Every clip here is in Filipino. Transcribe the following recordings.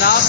sarap.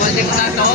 Balik na to.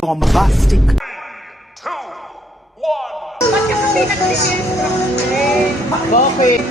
Bombastic. Bakit?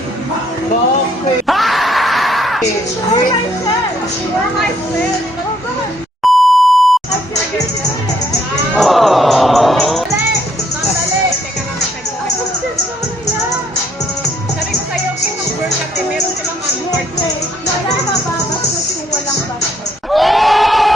Bakit? Sabi ko sa'yo, kitang bird kasi meron silang unword eh. Wala mababas kung walang basta.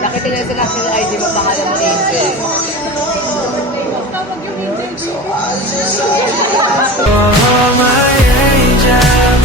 Nakita na sa national ID mo, pangalan mo Angel. Oh, my angel.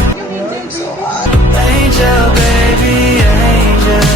Angel, baby, angel.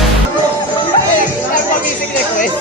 Ano pa music request?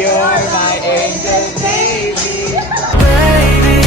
You're my angel, baby. Baby,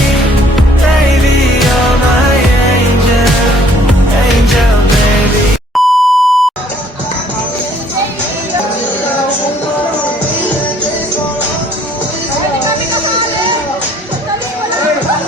baby, you're my angel. Angel, baby.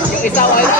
Yung isa wala.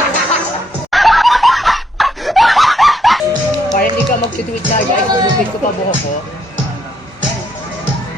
Para hindi ka mag-tweet na, guys, gugupit ko pa buhok ko.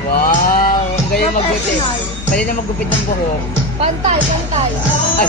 Wow, ang galing mag-gupit. Pwede na mag-gupit ng buhok. Pantay, pantay. Ay,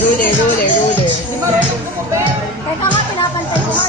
ruler. Di ba rin yung kumupit? Teka nga, pinapantay ko nga.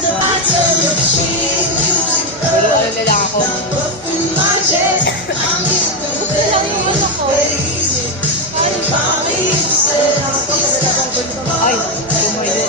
Pero ano na lang ako. Gusto lang yung ano ko. Ay, tumayo.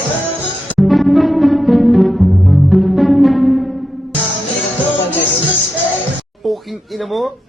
Puking ina mo?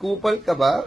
Kupal ka ba?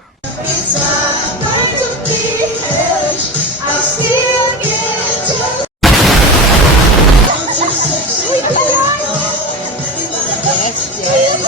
Yes, yes.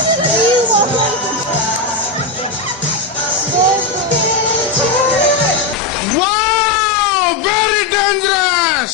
Wow! Very dangerous!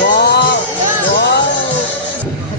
Wow! Wow!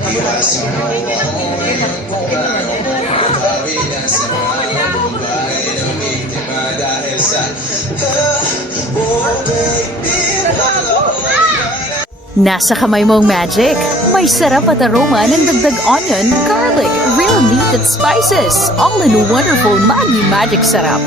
Nasa kamay mong magic. May sarap at aroma ng dagdag onion, garlic, real meat at spices. All in a wonderful Maggi Magic Sarap.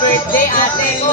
Birthday, ate ko.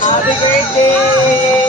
Happy birthday!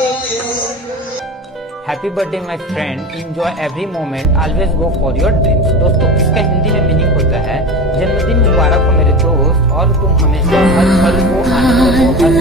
Happy birthday my friend, enjoy every moment, always go for your dreams. दोस्तों, इसका हिंदी में मीनिंग होता है जन्मदिन मुबारक हो मेरे दोस्त, और तुम हमेशा हर पल को आनंद लो, हर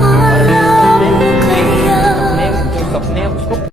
पल के अपने जो सपने हैं उसको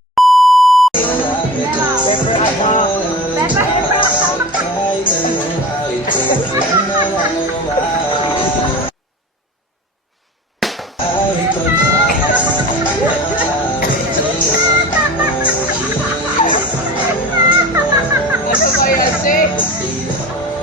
Gusto ko yan, ate.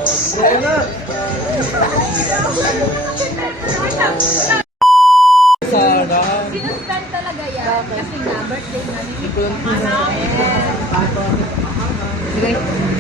Sarap. Sinustan talaga yan. Kasi nga, birthday na ni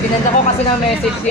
Pinanda ko kasi na message si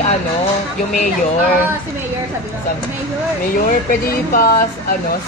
yung mayor. si Mayor, sabi ko. Sabi- Mayor. Mayor, pwede pa,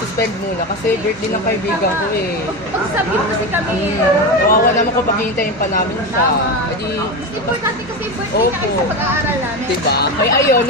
suspend muna kasi birthday ng kaibigan ko eh. Magsasabihin kasi kami. Kawawa naman kung pakihintayin pa namin siya. Pwede, Mas importante kasi yung birthday Opo. na kayo sa pag-aaral namin. diba? Ay, ayun,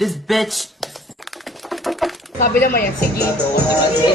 This bitch. sabi naman yan, sige. O, diba, sige.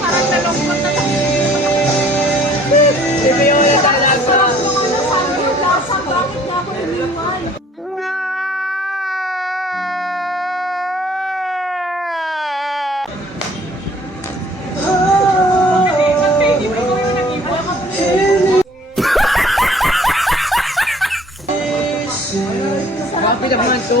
Grabe naman to.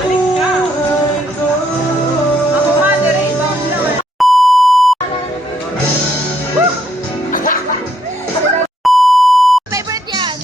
Balik ka. Ako nga, dire-ibang lang. Favorite yan.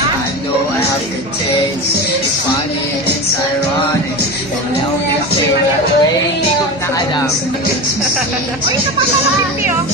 I know I have good taste. It's funny and it's ironic. And now we feel that way. Hindi ko na alam. Uy, ito pa mga pipi, oh.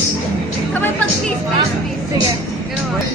Sabay pag please, please. Sige. Ganun.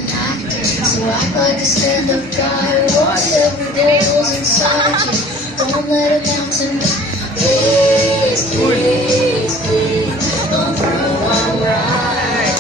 So I understand the guy was every day was inside you. Don't let it down tonight. Please, please, please. Don't throw I'm right.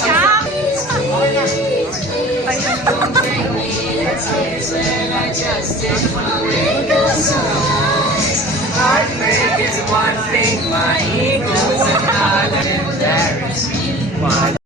Please, please, please. Don't bring me the tears when I just didn't wake up so eyes. Heartbreak is one thing, my ego's another. Embarrass me.